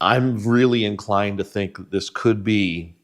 I'm really inclined to think that this could be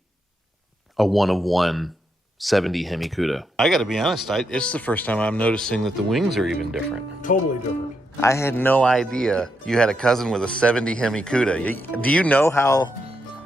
a one-of-one 70 Hemi Cuda. I got to be honest, it's the first time I'm noticing that the wings are even different. Totally different. I had no idea you had a cousin with a 70 Hemi Cuda. Do you know how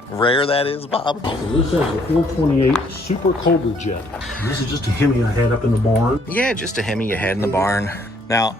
rare that is, Bob? So this is a 428 Super Cobra Jet. And this is just a Hemi I had up in the barn. Yeah, just a Hemi you had in the barn. Now,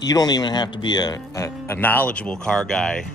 you don't even have to be a knowledgeable car guy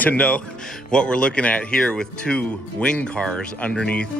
to know what we're looking at here with two wing cars underneath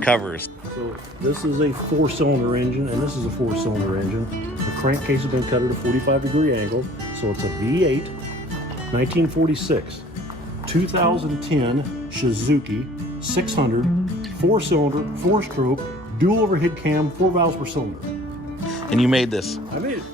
covers. So this is a 4-cylinder engine, and this is a 4-cylinder engine. The crankcase has been cut at a 45-degree angle, so it's a V8, 1946, 2010 Suzuki 600, 4-cylinder, 4-stroke, dual overhead cam, 4 valves per cylinder. And you made this? I made it.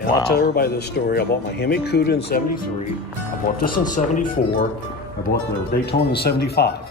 And Wow. I'll tell everybody this story. I bought my Hemi Cuda in 73. I bought this in 74. I bought the Daytona in 75.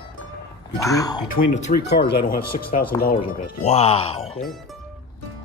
Between the three cars, I don't have $6,000 invested. Wow. Okay?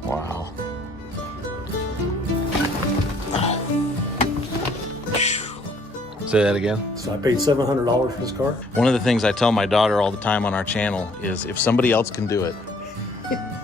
Wow. Say that again. So I paid $700 for this car. One of the things I tell my daughter all the time on our channel is if somebody else can do it,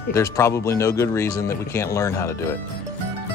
there's probably no good reason that we can't learn how to do it.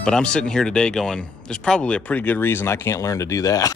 But I'm sitting here today going, there's probably a pretty good reason I can't learn to do that.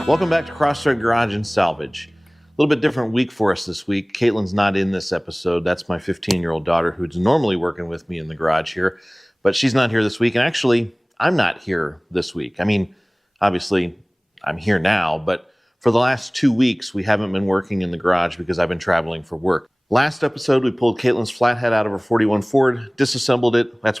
Welcome back to Crossroad Garage and Salvage. A little bit different week for us this week. Caitlin's not in this episode. That's my 15-year-old daughter who's normally working with me in the garage here. But she's not here this week. And actually, I'm not here this week. I mean, obviously, I'm here now. But for the last 2 weeks, we haven't been working in the garage because I've been traveling for work. Last episode, we pulled Caitlin's flathead out of her 41 Ford, disassembled it. That's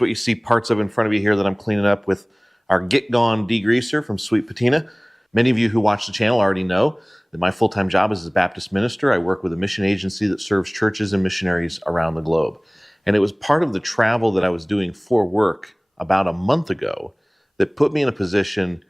what you see parts of in front of you here that I'm cleaning up with our Get Gone degreaser from Sweet Patina. Many of you who watch the channel already know that my full-time job is as a Baptist minister. I work with a mission agency that serves churches and missionaries around the globe. And it was part of the travel that I was doing for work about a month ago that put me in a position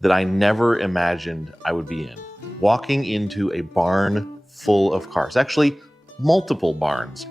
that I never imagined I would be in. Walking into a barn full of cars. Actually, multiple barns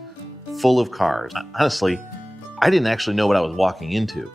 full of cars. Honestly, I didn't actually know what I was walking into.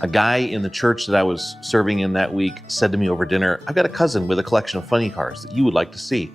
A guy in the church that I was serving in that week said to me over dinner, I've got a cousin with a collection of funny cars that you would like to see.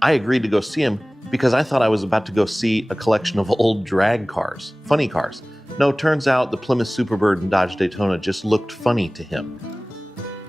I agreed to go see him because I thought I was about to go see a collection of old drag cars, funny cars. No, turns out the Plymouth Superbird and Dodge Daytona just looked funny to him.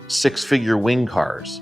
6-figure wing cars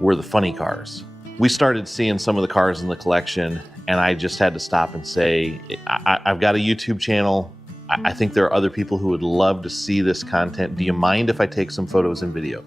were the funny cars. We started seeing some of the cars in the collection, and I just had to stop and say, I've got a YouTube channel. I think there are other people who would love to see this content. Do you mind if I take some photos and video?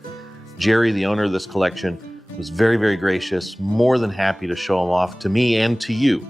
Jerry, the owner of this collection, was very, very gracious, more than happy to show them off to me and to you.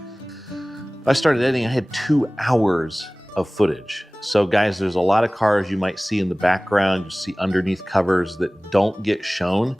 I started editing, I had 2 hours of footage. So guys, there's a lot of cars you might see in the background, you see underneath covers that don't get shown.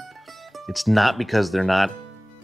It's not because they're not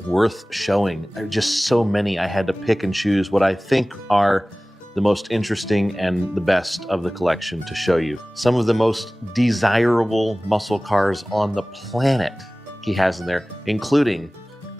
worth showing. There are just so many. I had to pick and choose what I think are the most interesting and the best of the collection to show you. Some of the most desirable muscle cars on the planet he has in there, including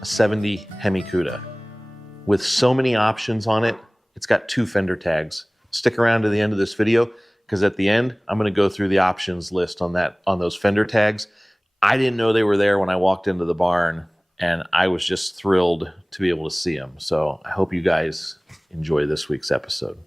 a 70 Hemi Cuda. With so many options on it, it's got 2 fender tags. Stick around to the end of this video, because at the end, I'm gonna go through the options list on those fender tags. I didn't know they were there when I walked into the barn, and I was just thrilled to be able to see them. So I hope you guys enjoy this week's episode.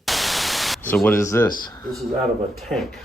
So what is this? This is out of a tank.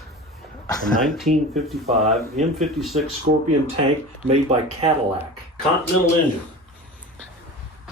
A 1955 M56 Scorpion tank made by Cadillac. Continental engine.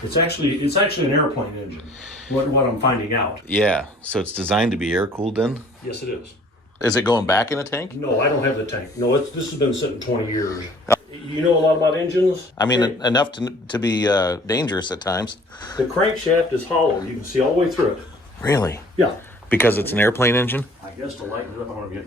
It's actually an airplane engine, what I'm finding out. Yeah, so it's designed to be air-cooled then? Yes, it is. Is it going back in a tank? No, I don't have the tank. No, this has been sitting 20 years. You know a lot about engines? I mean, enough to be dangerous at times. The crankshaft is hollow. You can see all the way through it. Really? Yeah. Because it's an airplane engine? I guess to lighten it up, I want to get...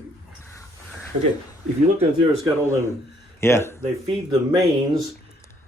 Okay, if you look in there, it's got all them... Yeah. They feed the mains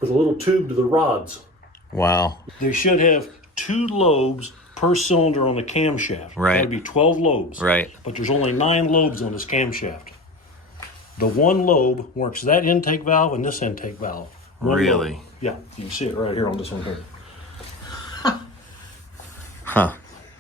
with a little tube to the rods. Wow. They should have 2 lobes per cylinder on the camshaft. Right. That would be 12 lobes. Right. But there's only 9 lobes on this camshaft. The one lobe works that intake valve and this intake valve. Really? Lobe. Yeah, you can see it right here on this one here. Huh.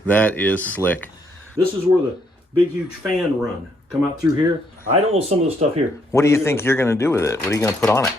That is slick. This is where big huge fan run come out through here. I don't know some of the stuff here. What do you think you're going to do with it? What are you going to put on it?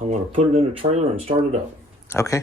I'm going to put it in a trailer and start it up. Okay.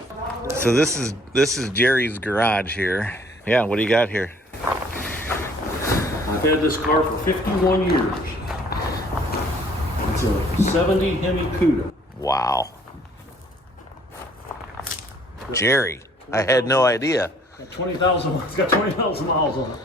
So this is Jerry's garage here. Yeah, what do you got here? I've had this car for 51 years. It's a 70 Hemi Cuda. Wow. Jerry, I had no idea. Got 20,000. It's got 20,000 miles on it.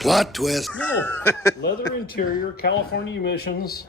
Plot twist. No, leather interior, California emissions.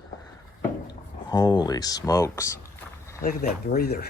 Holy smokes. Look at that breather.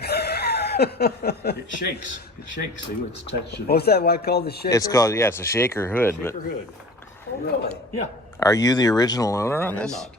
It shakes. It shakes. See what's attached to it. What's that? What called the shaker? It's called, yeah, it's a shaker hood. Shaker But hood. Oh, really? Yeah. are you the original owner on this? not.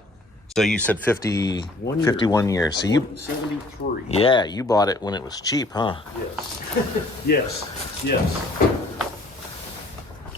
So you said 51 years. So you, 73. yeah, you bought it when it was cheap, huh? Yes. Yes.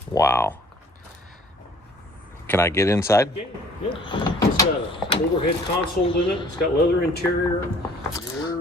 Wow. Can I get inside? Yeah. It's got an overhead console in it. It's got leather interior.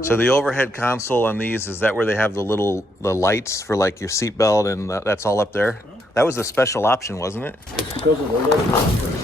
So the overhead console on these, is that where they have the lights for like your seatbelt and that's all up there? That was a special option, wasn't it? It's because of the leather penetration.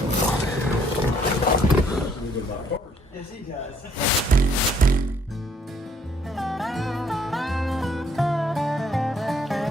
Yes, he does.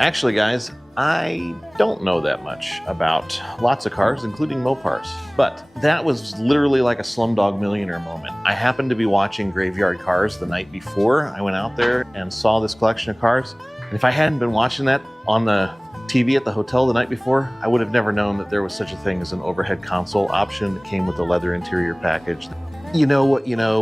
Actually, guys, I don't know that much about lots of cars, including Mopars. But that was literally like a Slumdog Millionaire moment. I happened to be watching Graveyard Cars the night before I went out there and saw this collection of cars. And if I hadn't been watching that on the TV at the hotel the night before, I would have never known that there was such a thing as an overhead console option that came with the leather interior package. You know what you know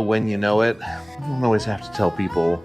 when you know it. You don't always have to tell people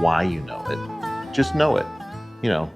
why you know it. Just know it, you know.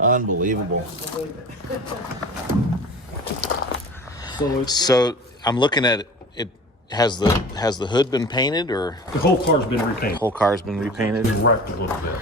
Unbelievable. So I'm looking at it. It has the hood been painted, or The whole car's been repainted. the whole car's been repainted? It's been wrecked a little bit.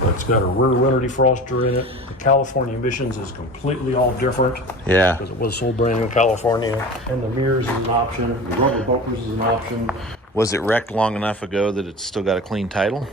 But it's got a rear winter defroster in it. The California emissions is completely all different Yeah. because it was sold brand new in California. And the mirrors is an option. The rubber bumpers is an option. Was it wrecked long enough ago that it's still got a clean title?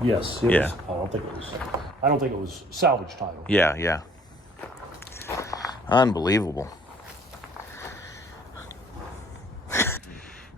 Yes. It Yeah. was, I don't think it was salvage title. Yeah, yeah. Unbelievable.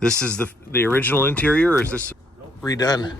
This is the original interior, or is this redone?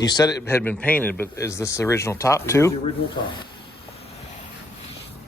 You said it had been painted, but is this the original top It's the too? original top.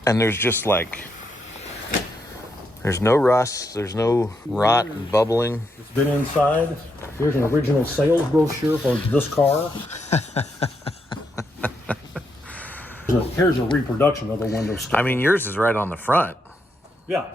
And there's just like, there's no rust, there's no rot and bubbling. It's been inside. Here's an original sales brochure for this car. Here's a reproduction of the window sticker. I mean, yours is right on the front. Yeah.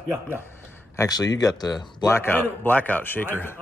Actually, you got the blackout shaker.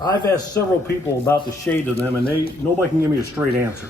I've asked several people about the shade of them, and nobody can give me a straight answer.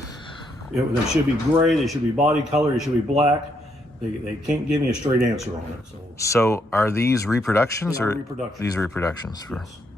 They should be gray, they should be body color, they should be black. They can't give me a straight answer on it. So are these reproductions, They are or reproductions. these reproductions?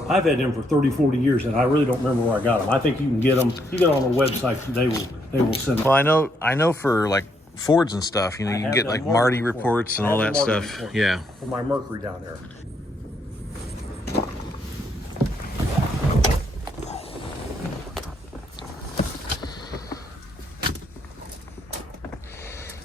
I've had them for 30, 40 years, and I really don't remember where I got them. I think you can get them. You get on the website, they will send them. Well, I know for like Fords and stuff, you know, you can have get the like Marty Marty report. reports and I all have that the Marty stuff. report Yeah. For my Mercury down there.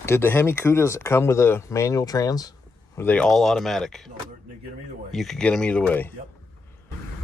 Did the Hemi Cudas come with a manual trans? Or are they all automatic? No, they get them either way. You could get them either way. Yep.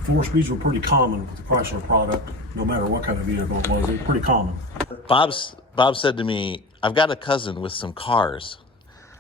4-speeds were pretty common with the Chrysler product, no matter what kind of vehicle it was. They were pretty common. Bob said to me, "I've got a cousin with some cars."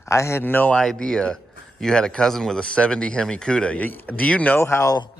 I had no idea you had a cousin with a 70 Hemi Cuda. Do you know how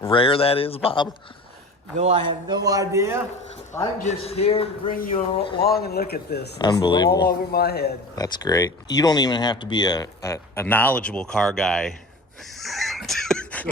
rare that is, Bob? No, I have no idea. I'm just here to bring you along and look at this. This is Unbelievable. all over my head. That's great. You don't even have to be a knowledgeable car guy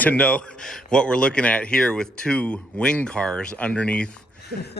to know what we're looking at here with two wing cars underneath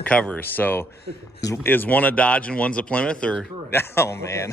covers. So is one a Dodge and one's a Plymouth, or? Correct. Oh man.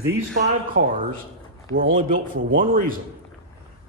These 5 cars were only built for one reason.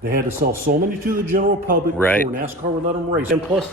They had to sell so many to the general public Right. before NASCAR would let them race. And plus,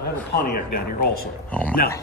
I have a Pontiac down here also. Oh, my. Now,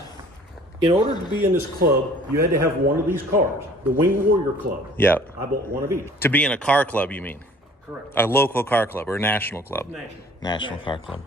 in order to be in this club, you had to have one of these cars, the Wing Warrior Club. Yep. I bought one of each. To be in a car club, you mean? Correct. A local car club or a national club? National car club.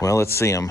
Well, let's see them.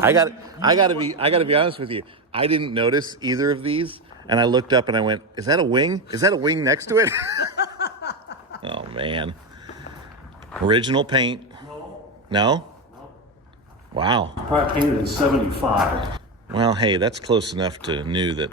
I gotta be honest with you. I didn't notice either of these, and I looked up and I went, "Is that a wing? Is that a wing next to it?" Oh man. Original paint? No. No? No. Wow. Probably painted in 75. Well, hey, that's close enough to new that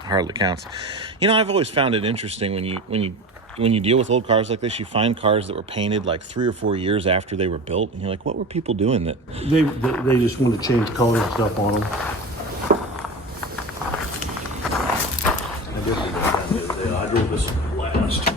hardly counts. You know, I've always found it interesting when you deal with old cars like this, you find cars that were painted like 3 or 4 years after they were built, and you're like, what were people doing that? They just wanted to change color and stuff on them. I drove this last.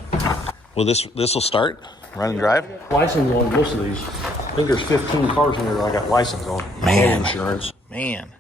Well, this will start, run and drive? License on most of these. I think there's 15 cars in there that I got license on. Man. Insurance. Man.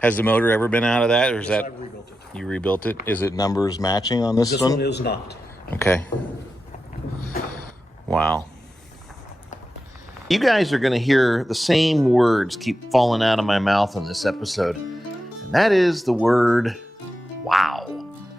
Has the motor ever been out of that, or is that... I rebuilt it. You rebuilt it? Is it numbers matching on this one? This one is not. Okay. Wow. You guys are going to hear the same words keep falling out of my mouth in this episode, and that is the word wow.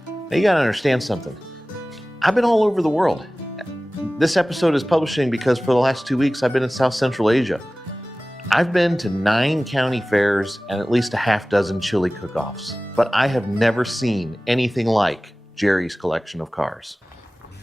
Now you got to understand something. I've been all over the world. This episode is publishing because for the last 2 weeks I've been in South Central Asia. I've been to 9 county fairs and at least a half dozen chili cook-offs, but I have never seen anything like Jerry's collection of cars.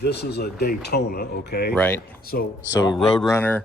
This is a Daytona, okay? Right. So Roadrunner,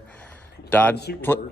Dodge,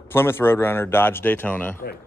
Plymouth Roadrunner, Dodge Daytona. Right.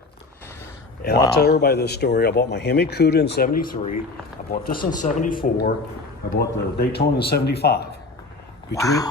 And Wow. I'll tell everybody this story. I bought my Hemi Cuda in 73. I bought this in 74. I bought the Daytona in 75.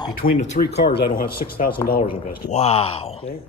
Between the 3 cars, I don't have $6,000 invested. Wow. Okay?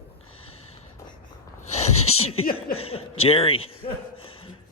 Jerry,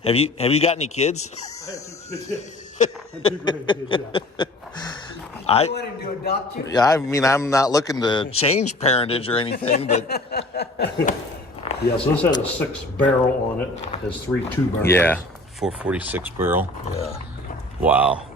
have you got any kids? I have 2 grandkids, yeah. I wanted to adopt you. I mean, I'm not looking to change parentage or anything, but Yeah, so this has a 6 barrel on it. It has 3 2-barrels. yeah, 446 barrel. Yeah. Wow.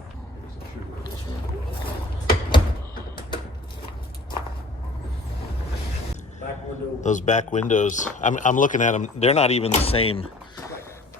Back window. Those back windows, I'm looking at them. They're not even the same.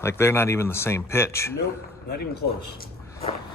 Like they're not even the same pitch. Nope, not even close.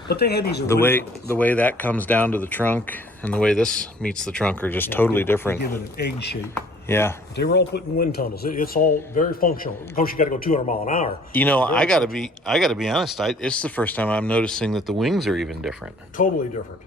But they had these. The way that comes down to the trunk and the way this meets the trunk are just totally different. Give it an egg shape. Yeah. They were all put in wind tunnels. It's all very functional. Of course, you got to go 200 mile an hour. You know, I gotta be honest. It's the first time I'm noticing that the wings are even different. Totally different.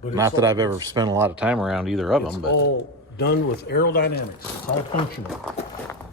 But Not that I've ever spent a lot of time around either of them, It's but all done with aerodynamics. It's all functional.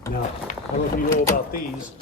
Now, I don't know if you know about these.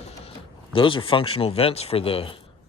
those are functional vents for the,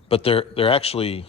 but they're actually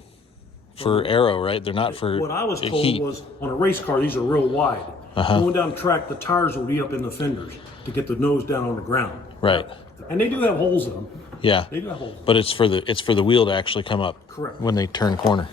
for aero, right? They're not for What I was told heat. was on a race car, these are real wide. Going down the track, the tires will be up in the fenders to get the nose down on the ground. Right. And they do have holes in them. Yeah. They do have holes. But it's for the wheel to actually come up. Correct. When they turn corner.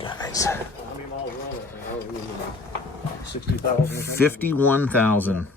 Guys. How many miles are on that thing? 60,000. 51,000.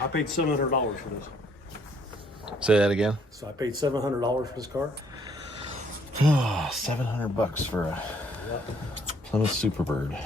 I paid $700 for this. Say that again. So I paid $700 for this car. Oh, $700 for a Plymouth Superbird.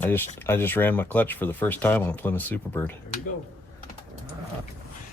I just ran my clutch for the first time on a Plymouth Superbird. There you go.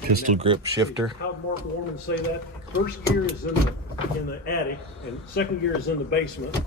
Pistol grip shifter. How'd Mark Warman say that? First gear is in the attic, and second gear is in the basement.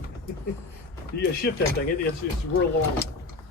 You shift that thing. It's real long.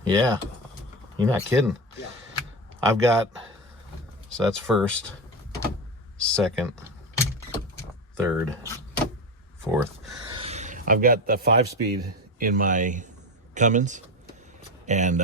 Yeah, you're not kidding. Yeah. I've got, so that's first, second, third, fourth. I've got the 5-speed in my Cummins, and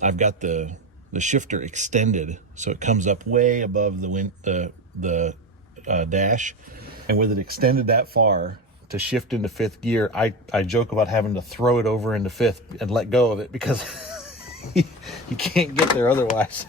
I've got the shifter extended so it comes up way above the dash, and with it extended that far to shift into 5th gear, I joke about having to throw it over into 5th and let go of it because you can't get there otherwise.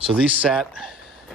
So these sat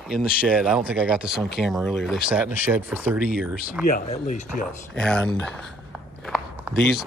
in the shed. I don't think I got this on camera earlier. They sat in the shed for 30 years. Yeah, at least, yes. And these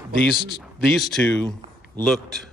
two looked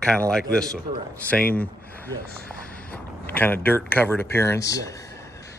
kind of like this one. correct. Same Yes. kind of dirt covered appearance. Yes.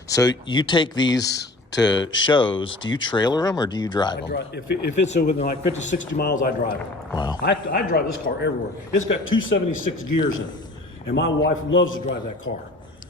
So you take these to shows. Do you trailer them or do you drive them? If it's within like 50, 60 miles, I drive it. Wow. I drive this car everywhere. It's got 276 gears in it. And my wife loves to drive that car.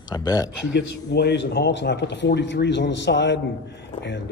I bet. She gets waves and honks, and I put the 43s on the side, and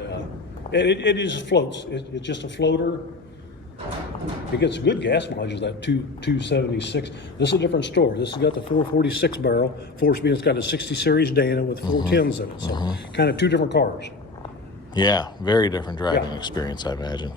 it just floats. It's just a floater. It gets good gas mileage, that 276. This is a different store. This has got the 446 barrel. Four speed. It's got a 60 series Dana with 410s in it. So kind of two different cars. Yeah, very different driving experience, I imagine.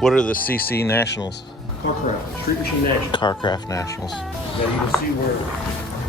What are the CC Nationals? Carcraft, Street Machine National. Carcraft Nationals. Yeah, you can see where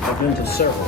I've been to several.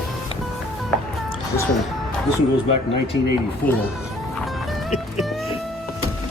This one goes back to 1984.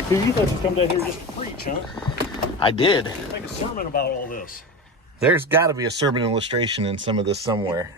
Dude, you thought you'd come down here just to preach, huh? I did. Make a sermon about all this. There's got to be a sermon illustration in some of this somewhere.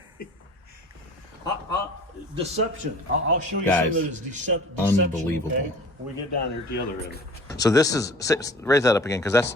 Deception. I'll show you Guys, some of this deception. unbelievable. Okay? When we get down here at the other end. So this is, raise that up again, because that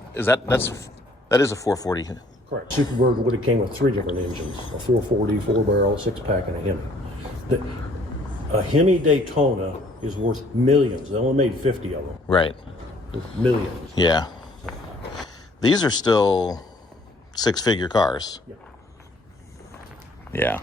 is a 440. Correct. Superbird would have came with three different engines: a 440, 4-barrel, 6-pack, and a Hemi. A Hemi Daytona is worth millions. They only made 50 of them. Right. Millions. Yeah. These are still 6-figure cars. Yeah.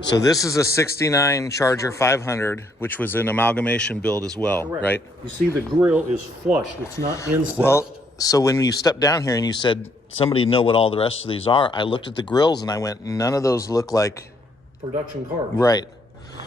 So this is a 69 Charger 500, which was an amalgamation build as well, Correct. right? You see the grill is flush. It's not incensed. Well, so when you stepped down here and you said somebody know what all the rest of these are, I looked at the grills and I went, none of those look like production cars. right.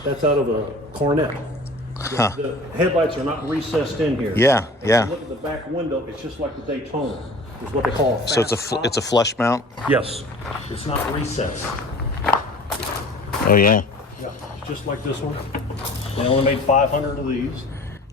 That's out of a Cornet. The headlights are not recessed in here. Yeah, If yeah. you look at the back window, it's just like the Daytona. It's what they call a fast So it's a flush mount. Yes. It's not recessed. Oh yeah. Yeah, it's just like this one. They only made 500 of these.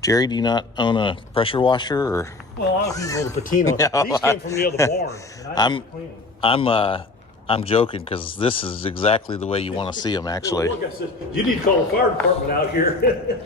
Jerry, do you not own a pressure washer or? Well, a lot of people with a patina. These came from the other barn. And I didn't clean them. I'm joking because this is exactly the way you want to see them, actually. Well, look, I said, you need to call the fire department out here.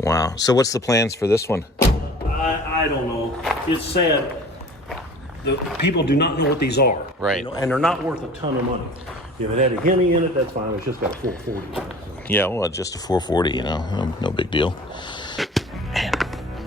Wow. So what's the plans for this one? I don't know. It's sad. The people do not know what these are. Right. And they're not worth a ton of money. If it had a Hemi in it, that's fine. It's just got a 440. Yeah, well, just a 440, you know, no big deal. Man,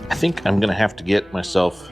I think I'm going to have to get myself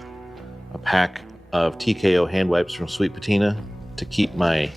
a pack of TKO hand wipes from Sweet Patina to keep my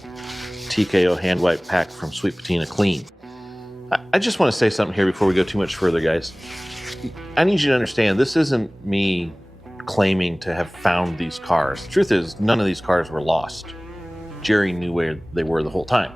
TKO hand wipe pack from Sweet Patina clean. I just want to say something here before we go too much further, guys. I need you to understand, this isn't me claiming to have found these cars. The truth is, none of these cars were lost. Jerry knew where they were the whole time.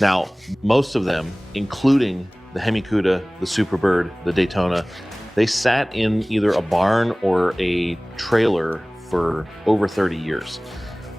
Now, most of them, including the Hemi Cuda, the Superbird, the Daytona, they sat in either a barn or a trailer for over 30 years.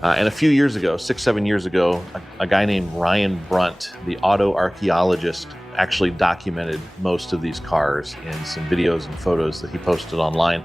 And a few years ago, 6-7 years ago, a guy named Ryan Brunt, the auto archaeologist, actually documented most of these cars in some videos and photos that he posted online.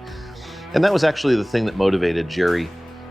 And that was actually the thing that motivated Jerry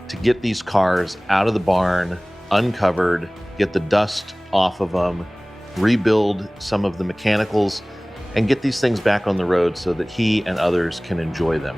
to get these cars out of the barn, uncovered, get the dust off of them, rebuild some of the mechanicals, and get these things back on the road so that he and others can enjoy them.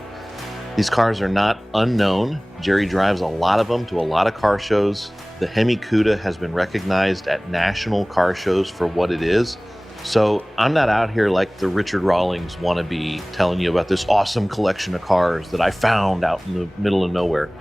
These cars are not unknown. Jerry drives a lot of them to a lot of car shows. The Hemi Cuda has been recognized at national car shows for what it is. So I'm not out here like the Richard Rawlings wannabe telling you about this awesome collection of cars that I found out in the middle of nowhere.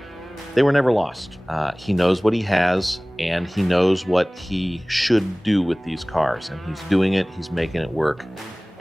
They were never lost. He knows what he has, and he knows what he should do with these cars, and he's doing it, he's making it work.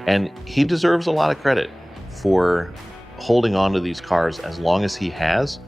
And he deserves a lot of credit for holding on to these cars as long as he has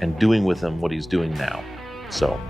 and doing with them what he's doing now. So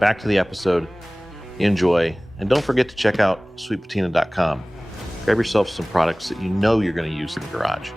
back to the episode. Enjoy. And don't forget to check out sweetpatina.com. Grab yourself some products that you know you're going to use in the garage.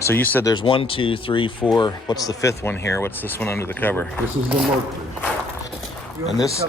So you said there's 1, 2, 3, 4. What's the fifth one here? What's this one under the cover? This is the Mercury. And this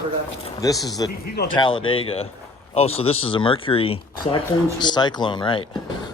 is the Talladega. Oh, so this is a Mercury Cyclone, right?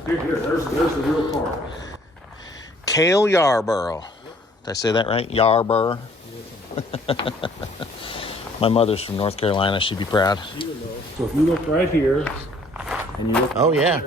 There's the real car. Cale Yarborough. Did I say that right? Yarborough. My mother's from North Carolina. She'd be proud. So if you look right here, and you look. Oh yeah,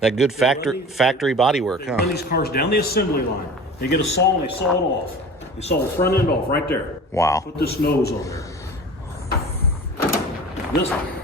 that good factory body work, They huh? run these cars down the assembly line. They get a saw and they saw it off. They saw the front end off right there. Wow. Put this nose on there.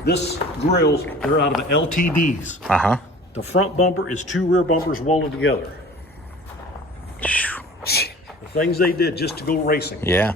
This grills, they're out of the LTDs. Uh-huh. The front bumper is 2 rear bumpers welded together. The things they did just to go racing. Yeah.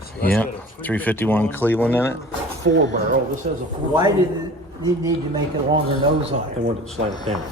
So Yeah. got a 351 Cleveland in it. 4-barrel. This has a 4. Why did you need to make a longer nose on They it? wanted to slam it down.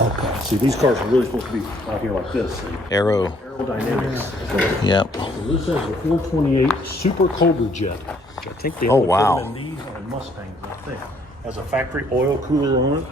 Okay. See, these cars are really supposed to be out here like this. See? Aero. Aerodynamics. Yep. So this has a 428 Super Cobra jet. Which I think they Oh, only wow. put them in these on Mustangs, I think. Has a factory oil cooler on it.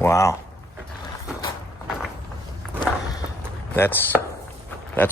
Wow. That's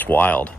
wild.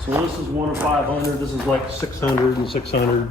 So this is 1 of 500. This is like 600 and 600.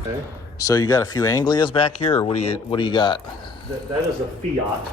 Okay. So you got a few Anglias back here, or what do you got? That is a Fiat.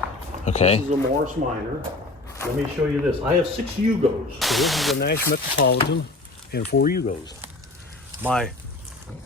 Okay. This is a Morris Minor. Let me show you this. I have 6 Yugos. So this is a Nash Metropolitan and 4 Yugos. My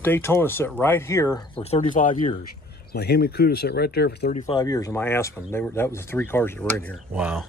Daytona sat right here for 35 years. My Hemi Cuda sat right there for 35 years. And my Aspen, that was the 3 cars that were in here. Wow.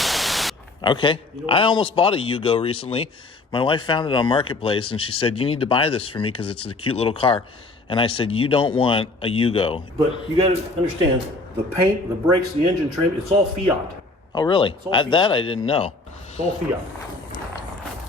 Okay. I almost bought a Yugo recently. My wife found it on Marketplace, and she said, you need to buy this for me because it's a cute little car. And I said, you don't want a Yugo. But you got to understand, the paint, the brakes, the engine trim, it's all Fiat. Oh, really? all Fiat. That I didn't know. It's all Fiat.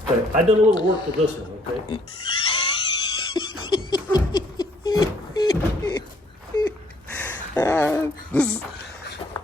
Okay, I did a little work with this one, okay?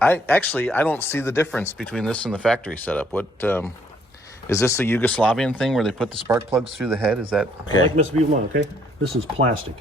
I don't see the difference between this and the factory setup. What is this a Yugoslavian thing where they put the spark plugs through the head? Is that I like Mr. B1, okay? This is plastic.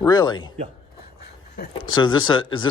Really? Yeah. So is this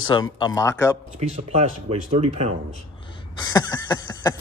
a mock-up? This piece of plastic weighs 30 pounds.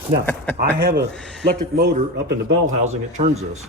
Now, I have an electric motor up in the bell housing that turns this.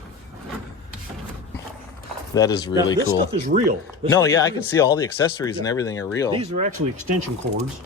That is really now, this cool. stuff is real. No, yeah, I can see all the accessories and everything are real. These are actually extension cords.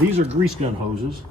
These are grease gun hoses.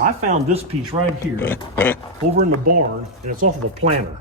I found this piece right here over in the barn, and it's off of a planter.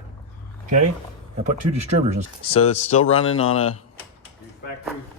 Okay? I put 2 distributors in. So it's still running on a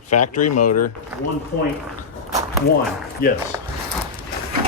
factory motor. 1.1. Yes.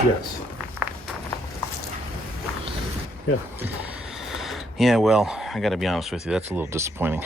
Yes. Yeah. Yeah, well, I got to be honest with you. That's a little disappointing.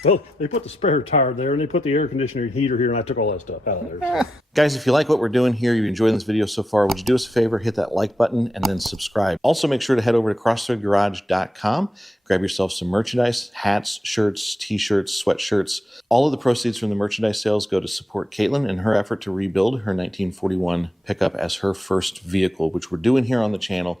Well, they put the spare tire there, and they put the air conditioner and heater here, and I took all that stuff out of there. So. Guys, if you like what we're doing here, you're enjoying this video so far, would you do us a favor, hit that like button and then subscribe. Also, make sure to head over to crossroadgarage.com, grab yourself some merchandise, hats, shirts, t-shirts, sweatshirts. All of the proceeds from the merchandise sales go to support Caitlin in her effort to rebuild her 1941 pickup as her first vehicle, which we're doing here on the channel.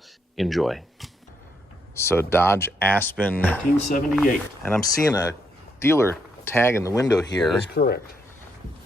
Enjoy. So Dodge Aspen, 1978. and I'm seeing a dealer tag in the window here. That's correct.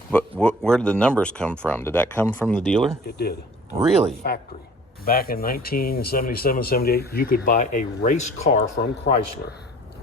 But where did the numbers come from? Did that come from the dealer? It did. Really? Factory. Back in 1977, 78, you could buy a race car from Chrysler.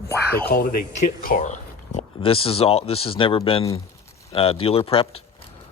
Wow. They called it a kit car. This has never been dealer prepped?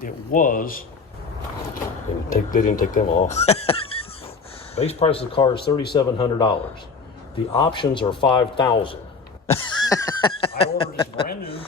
It was. They didn't take them off. Base price of the car is $3,700. The options are $5,000. I ordered this brand new.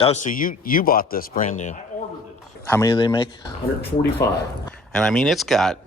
Oh, so you bought this brand new. I ordered it. How many do they make? 145. And I mean, it's got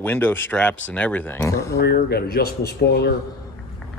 window straps and everything. Front and rear, got adjustable spoiler,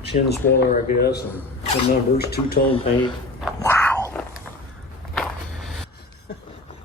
chin spoiler, I guess, and the numbers, 2-tone paint. Wow.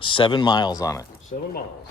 7 miles on it. 7 miles.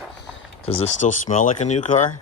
Does this still smell like a new car?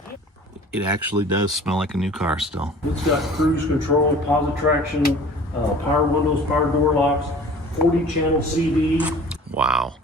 It actually does smell like a new car still. It's got cruise control, positive traction, power windows, power door locks, 40-channel CD. Wow.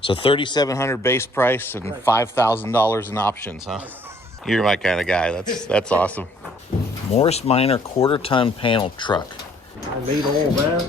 So $3,700 base price and $5,000 in options, huh? You're my kind of guy. That's awesome. Morris Minor quarter-ton panel truck. I made all that.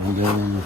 And then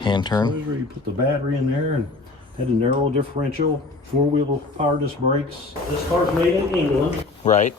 Hand turn. you put the battery in there and had a narrow differential, 4-wheel power disc brakes. This car's made in England. Right.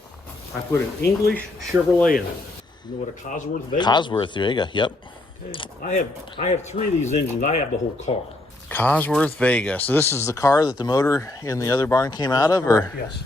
I put an English Chevrolet in it. You know what a Cosworth Vega is? Cosworth Vega, yep. Okay. I have 3 of these engines. I have the whole car. Cosworth Vega. So this is the car that the motor in the other barn came out of, or? Yes.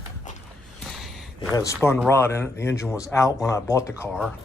It had a spun rod in it. The engine was out when I bought the car.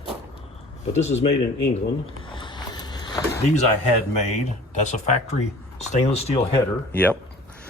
But this is made in England. These I had made. That's a factory stainless steel header. Yep.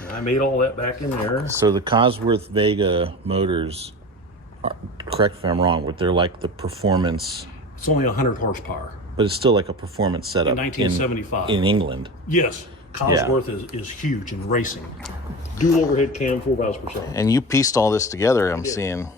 And I made all that back in there. So the Cosworth Vega motors, correct me if I'm wrong, but they're like the performance. It's only 100 horsepower. But it's still like a performance setup. In 1975. In England. Yes. Cosworth is huge in racing. Dual overhead cam, 4 miles per second. And you pieced all this together, I'm seeing.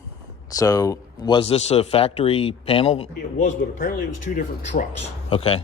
So was this a factory panel? It was, but apparently it was 2 different trucks. Okay.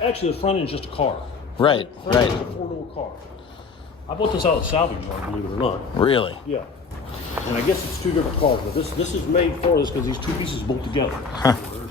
Actually, the front end's just a car. Right, Front right. end's a 4-door car. I bought this out of salvage yard, believe it or not. Really? Yeah. And I guess it's 2 different cars, but this is made for this because these 2 pieces bolt together. There's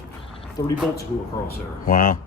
30 bolts go across there. Wow.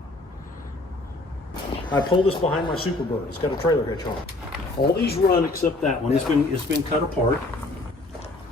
I pulled this behind my Superbird. It's got a trailer hitch on it. All these run except that one. It's been cut apart.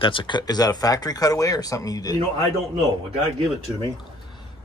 Is that a factory cutaway or something you did? You know, I don't know. A guy gave it to me.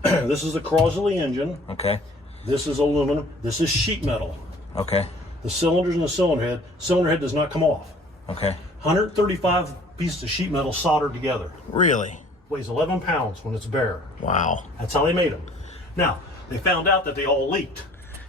This is a Crosley engine. Okay. This is aluminum. This is sheet metal. Okay. The cylinders and the cylinder head does not come off. Okay. 135 pieces of sheet metal soldered together. Really? Weighs 11 pounds when it's bare. Wow. That's how they made them. Now, they found out that they all leaked.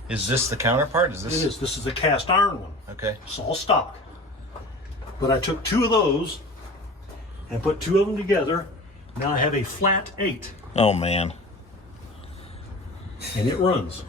Is this the counterpart? Is this? It is. This is a cast iron one. Okay. It's all stock. But I took 2 of those and put 2 of them together. Now I have a flat 8. Oh, man. And it runs.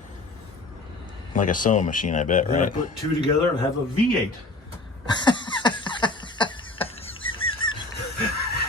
Like a sewing machine, I bet, Then I right? put 2 together and have a V8.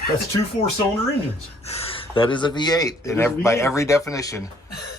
That's 2 4-cylinder engines. That is a V8 by every definition.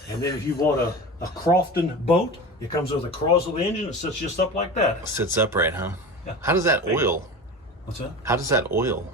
And then if you bought a Crofton boat, it comes with a Crosley engine. It sits just up like that. Sits upright, huh? Yeah. How does that oil? What's that? How does that oil?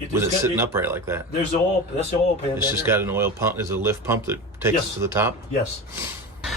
With it sitting upright like that? There's the oil. That's the oil pan. It's just got an oil pump. Is a lift pump that takes Yes. us to the top? Yes.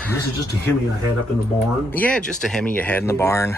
And this is just a Hemi I had up in the barn. Yeah, just a Hemi you had in the barn.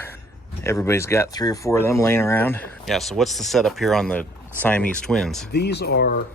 Everybody's got 3 or 4 of them laying around. Yeah, so what's the setup here on the Siamese twins? These are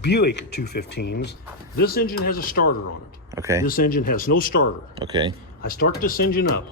Buick 215s. This engine has a starter on it. Okay. This engine has no starter. Okay. I start this engine up.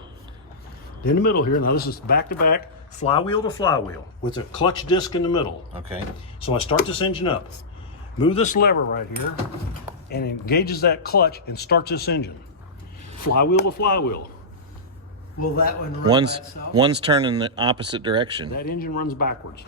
In the middle here, now this is back-to-back, flywheel to flywheel, with a clutch disc in the middle. Okay. So I start this engine up, move this lever right here, and it engages that clutch and starts this engine. Flywheel to flywheel. Will that one run by itself? One's turning the opposite direction. That engine runs backwards.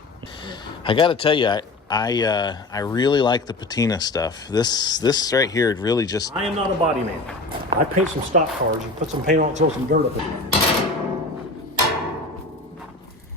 I got to tell you, I really like the patina stuff. This right here really just. I am not a body man. I paint some stock cars, you put some paint on it, throw some dirt up in it.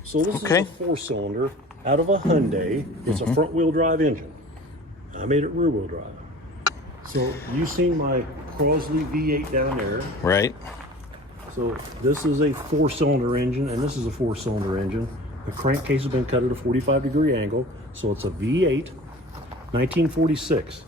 So this is a 4-cylinder out of a Hyundai. It's a front-wheel drive engine. I made it rear-wheel drive. So you've seen my Crosley V8 down there. Right. So this is a 4-cylinder engine, and this is a 4-cylinder engine. The crankcase has been cut at a 45-degree angle, so it's a V8, 1946,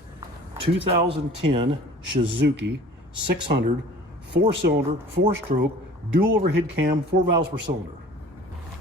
2010 Suzuki 600, 4-cylinder, 4-stroke, dual overhead cam, 4 valves per cylinder.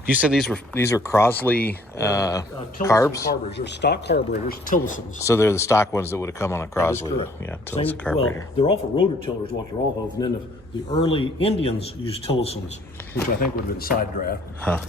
You said these are Crosley carbs? Carburetors. They're stock carburetors, Tillisons. So they're the stock ones that would have come on a Crosley. correct. Yeah, Tillis carburetor. Well, they're all for rotor tillers, what they're all of, and then the early Indians used Tillisons, which I think would have been side draft. Huh.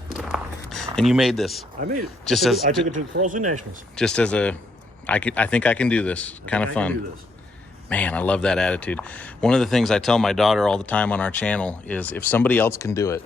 And you made this I made it. Just I took it to the Crosley Nationals. just as I think I can do this. Kind of I can do fun. this. Man, I love that attitude. One of the things I tell my daughter all the time on our channel is if somebody else can do it,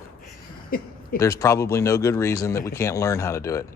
there's probably no good reason that we can't learn how to do it.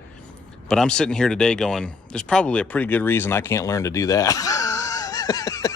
But I'm sitting here today going, there's probably a pretty good reason I can't learn to do that.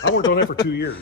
I worked on it for 2 years.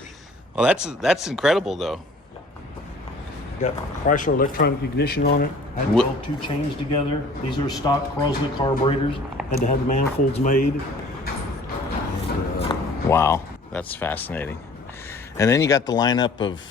Well, that's incredible, though. Got Chrysler electronic ignition on it. I had to weld 2 chains together. These are stock Crosley carburetors. Had to have the manifolds made. And, Wow, that's fascinating. And then you got the lineup of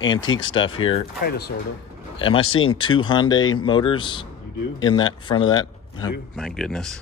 antique stuff here. kind of, sort of. Am I seeing 2 Hyundai motors You do? in that front of that? Oh, do. my goodness.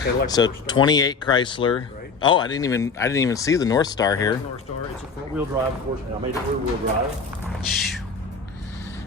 Okay, like So North Star. 28 Chrysler. Right. Oh, I didn't even see the North Star here. North Star. It's a front-wheel drive, of course. I made it rear-wheel drive. Shoo.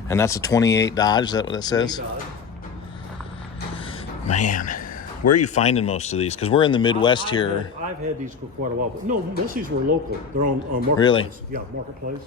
And that's a 28 Dodge. Is that what that says? Man, where are you finding most of these? Because we're in the Midwest here. I've had these for quite a while, but no, most of these were local. They're on Marketplace. Really? Yeah, Marketplace.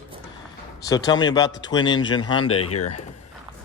So tell me about the twin engine Hyundai here.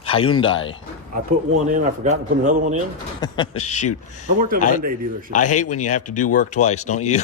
Hyundai. I put one in. I forgot to put another one in. Shoot. I worked at a Hyundai dealership. I hate when you have to do work twice, don't you?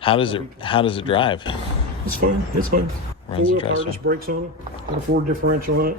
How does it drive? It's fine. It's fine. Runs and Four-wheel drives power disc fine. brakes on it. Got a Ford differential on it.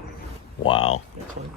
Wow. It's fine.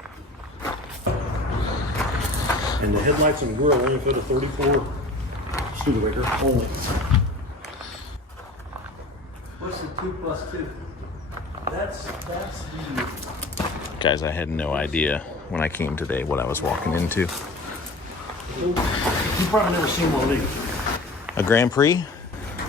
And the headlights and grill only fit a 34 Studebaker only. What's the 2 + 2? That's the. Guys, I had no idea when I came today what I was walking into. You've probably never seen one of these. A Grand Prix?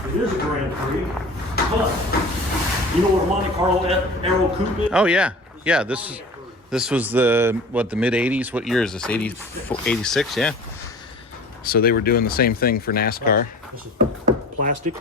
It is a Grand Prix, but you know what a Monte Carlo Aero Coupe is? Oh yeah. Yeah, this was the mid 80s. What year is this? 86, yeah. So they were doing the same thing for NASCAR. This is plastic,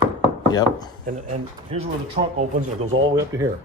Yep. and here's where the trunk opens and it goes all the way up to here.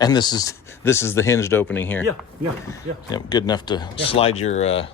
And this is the hinged opening here. Yeah. Yep, good enough to slide your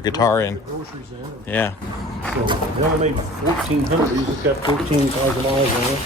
guitar in. Groceries in. Yeah. So they only made 1,400 of these. It's got 14,000 miles on it.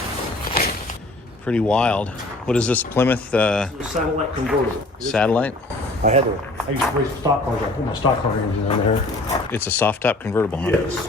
Pretty wild. What is this, Plymouth The satellite convertible. satellite? I used to race stock cars. I put my stock car engine on there. It's a soft top convertible, huh? Yes.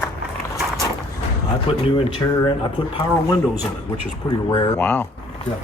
I put new interior in. I put power windows in it, which is pretty rare. Wow. Yeah.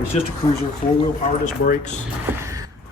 It's just a cruiser, 4-wheel power disc brakes.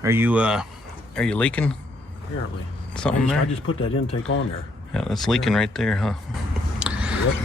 Are you leaking Apparently. something there? I just put that intake on there. Yeah, that's leaking right there, huh? Yep.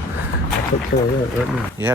I took care of that right now. You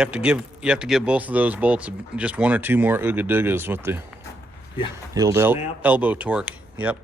have to give both of those bolts just one or two more ooga-doogas with the old elbow torque. Yep.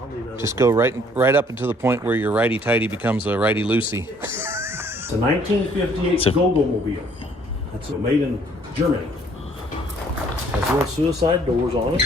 I'll leave that Just open. go right up until the point where your righty-tighty becomes a righty-loosey. It's a 1958 Gogolmobile. That's made in Germany. Has little suicide doors on it.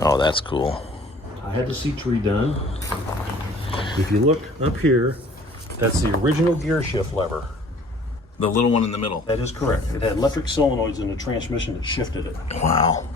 Oh, that's cool. I had the seats redone. If you look up here, that's the original gear shift lever. The little one in the middle. That is correct. It had electric solenoids in the transmission that shifted it. Wow.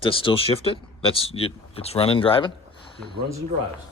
Does it still shift it? It's running, driving? It runs and drives.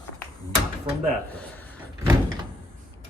Not from that.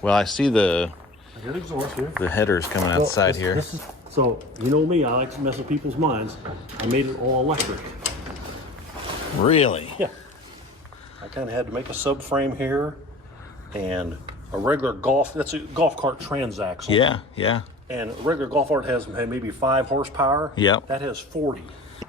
Well, I see the I got exhaust here. headers coming outside Well, here. So, you know me, I like to mess with people's minds. I made it all electric. Really? Yeah. I kind of had to make a subframe here and a regular golf, that's a golf cart transaxle. Yeah. And a regular golf cart has maybe 5 horsepower. Yep. That has 40.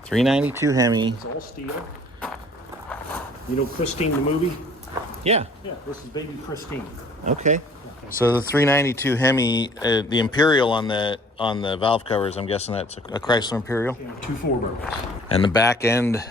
392 Hemi. It's all steel. You know Christine the movie? Yeah. Yeah, this is baby Christine. Okay. So the 392 Hemi, the Imperial on the valve covers, I'm guessing that's a Chrysler Imperial. 2 4-burners. And the back end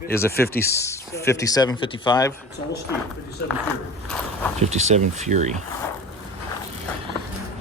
is a 57, 55? It's all steel, 57 Fury. 57 Fury.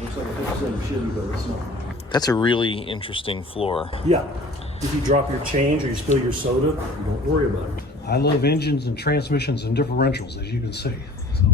Looks like a 57 Chevy, but it's not. That's a really interesting floor. Yeah. If you drop your change or you spill your soda, don't worry about it. I love engines and transmissions and differentials, as you can see. So.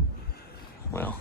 Well,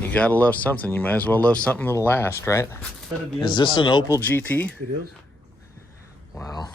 you gotta love something. You might as well love something that'll last, right? Is this an Opel GT? It is. Wow.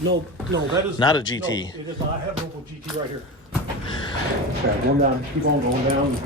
No, that is Not a GT. No, it is not. I have an Opel GT right here. Okay, going down. Keep on going down.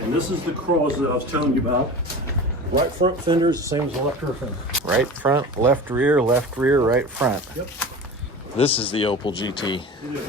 And this is the cross that I was telling you about. Right front fender is the same as the left rear fender. Right front, left rear, right front. Yep. This is the Opel GT. It is.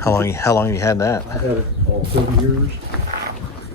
How long have you had that? I've had it all 30 years.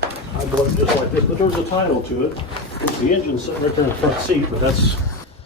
I bought it just like this, but there was a title to it. It's the engine sitting right there in the front seat, but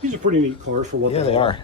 these are pretty neat cars for what Yeah, they are.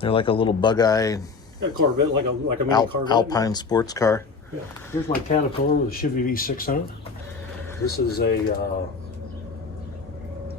They're like a little bug-eye Got a Corvette, like a mini Corvette. Alpine sports car. Yeah. Here's my Caterpillar with a Chevy V6 on it. This is a,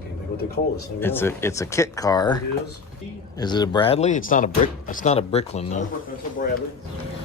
can't think what they call this thing. It's a kit car. It is. Is it a Bradley? It's not a Bricklin, though. That's a Bradley.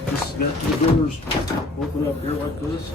This has got the doors open up here like this.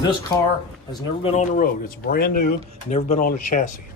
This car has never been on the road. It's brand new, never been on a chassis.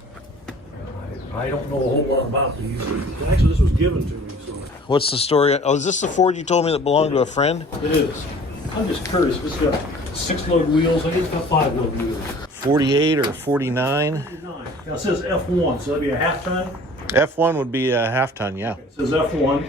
I don't know a whole lot about these. Actually, this was given to me. So. What's the story? Oh, is this the Ford you told me that belonged to a friend? It is. I'm just curious. It's got 6-load wheels. I think it's got 5-load wheels. 48 or 49? Now it says F1, so that'd be a half ton. F1 would be a half ton, yeah. It says F1.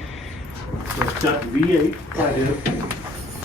It's got V8. I do.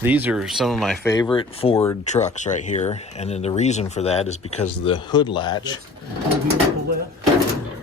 These are some of my favorite Ford trucks right here, and then the reason for that is because the hood latch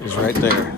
is right there.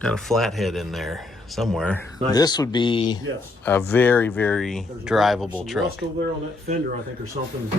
Got a flathead in there somewhere. Nice. This would be Yes. a very, very There's drivable some truck. rust over there on that fender, I think, or something.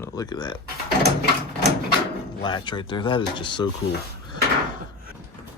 Oh, look at that latch right there. That is just so cool.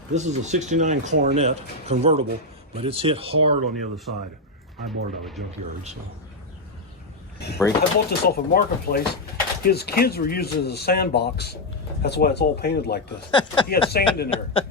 This is a 69 Coronet convertible, but it's hit hard on the other side. I bought it out of a junkyard, so. Brake. I bought this off of Marketplace. His kids were using it as a sandbox. That's why it's all painted like this. He had sand in there. He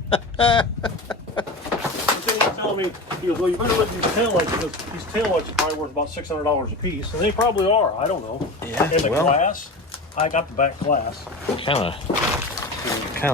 was telling me, he goes, well, you better look at these taillights, because these taillights are probably worth about $600 a piece. And they probably are, I don't know. Yeah, And the well, glass, I got the back glass. Kind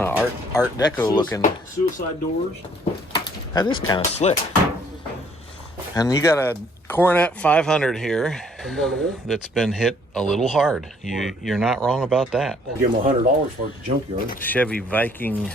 of art deco looking. Suicide doors. That is kind of slick. And you got a Coronet 500 here Convertible. that's been hit a little hard. You're not wrong about that. I'll give him $100 for it at the junkyard. Chevy Viking,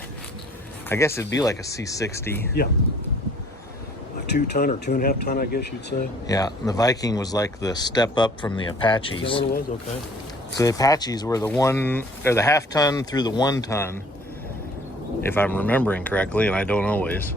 I guess it'd be like a C60. Yeah. A 2-ton or 2.5 ton, I guess you'd say. Yeah, and the Viking was like the step up from the Is Apaches. that what it was? Okay. So the Apaches were the half ton through the 1 ton, if I'm remembering correctly, and I don't always.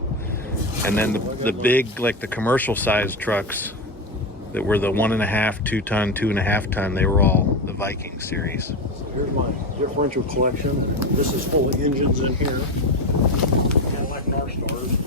And then the big, like the commercial sized trucks that were the 1.5, 2 ton, 2.5 ton, they were all the Viking series. So here's my differential collection. This is full of engines in here. Cadillac North Stars.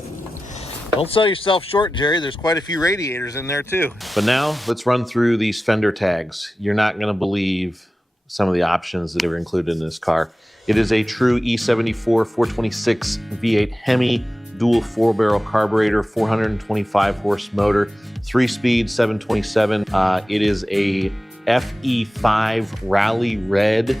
Don't sell yourself short, Jerry. There's quite a few radiators in there too. But now let's run through these fender tags. You're not going to believe some of the options that are included in this car. It is a true E74 426 V8 Hemi, dual 4-barrel carburetor, 425 horse motor, 3-speed 727. It is a FE5 Rally Red,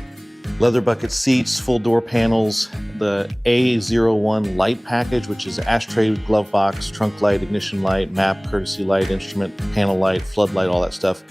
leather bucket seats, full door panels, the A01 light package, which is ashtray, glove box, trunk light, ignition light, map, courtesy light, instrument, panel light, floodlight, all that stuff.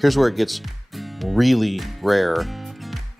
Here's where it gets really rare.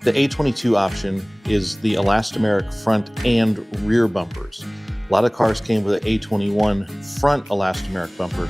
The A22 option is the elastomeric front and rear bumpers. A lot of cars came with an A21 front elastomeric bumper.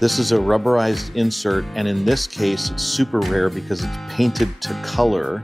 This is a rubberized insert, and in this case, it's super rare because it's painted to color,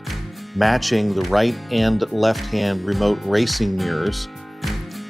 matching the right and left-hand remote racing mirrors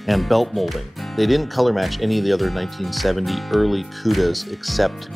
and belt molding. They didn't color match any of the other 1970 early Cudas except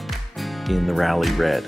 in the Rally Red.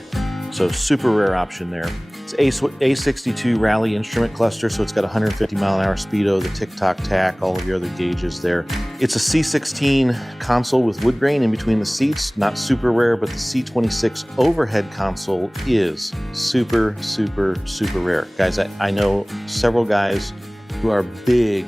So super rare option there. It's A62 Rally instrument cluster, so it's got 150 mile an hour speedo, the tick-tock tack, all of your other gauges there. It's a C16 console with wood grain in between the seats, not super rare, but the C26 overhead console is super, super, super rare. Guys, I know several guys who are big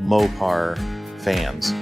Mopar fans.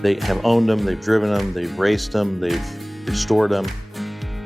They have owned them, they've driven them, they've raced them, they've restored them.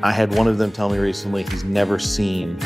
I had one of them tell me recently he's never seen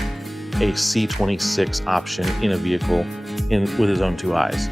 a C26 option in a vehicle with his own 2 eyes.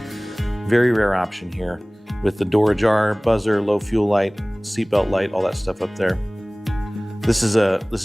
Very rare option here with the door ajar, buzzer, low fuel light, seatbelt light, all that stuff up there. This is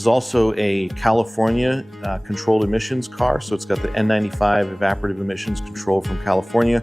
also a California controlled emissions car, so it's got the N95 evaporative emissions control from California,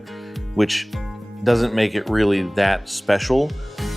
which doesn't make it really that special,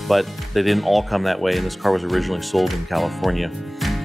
but they didn't all come that way, and this car was originally sold in California.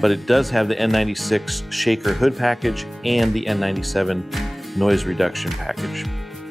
But it does have the N96 shaker hood package and the N97 noise reduction package.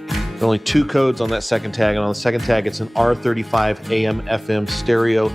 There are only 2 codes on that second tag, and on the second tag it's an R35 AM FM stereo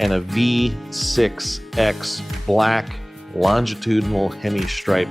and a V6X black longitudinal Hemi stripe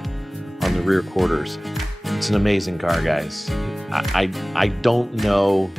on the rear quarters. It's an amazing car, guys. I don't know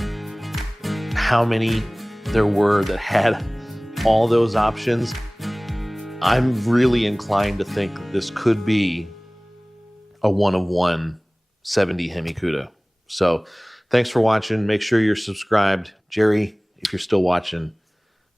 how many there were that had all those options. I'm really inclined to think that this could be a one-of-one 70 Hemi Cuda. So thanks for watching. Make sure you're subscribed. Jerry, if you're still watching,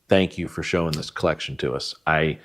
thank you for showing this collection to us. I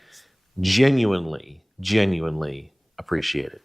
genuinely appreciate it.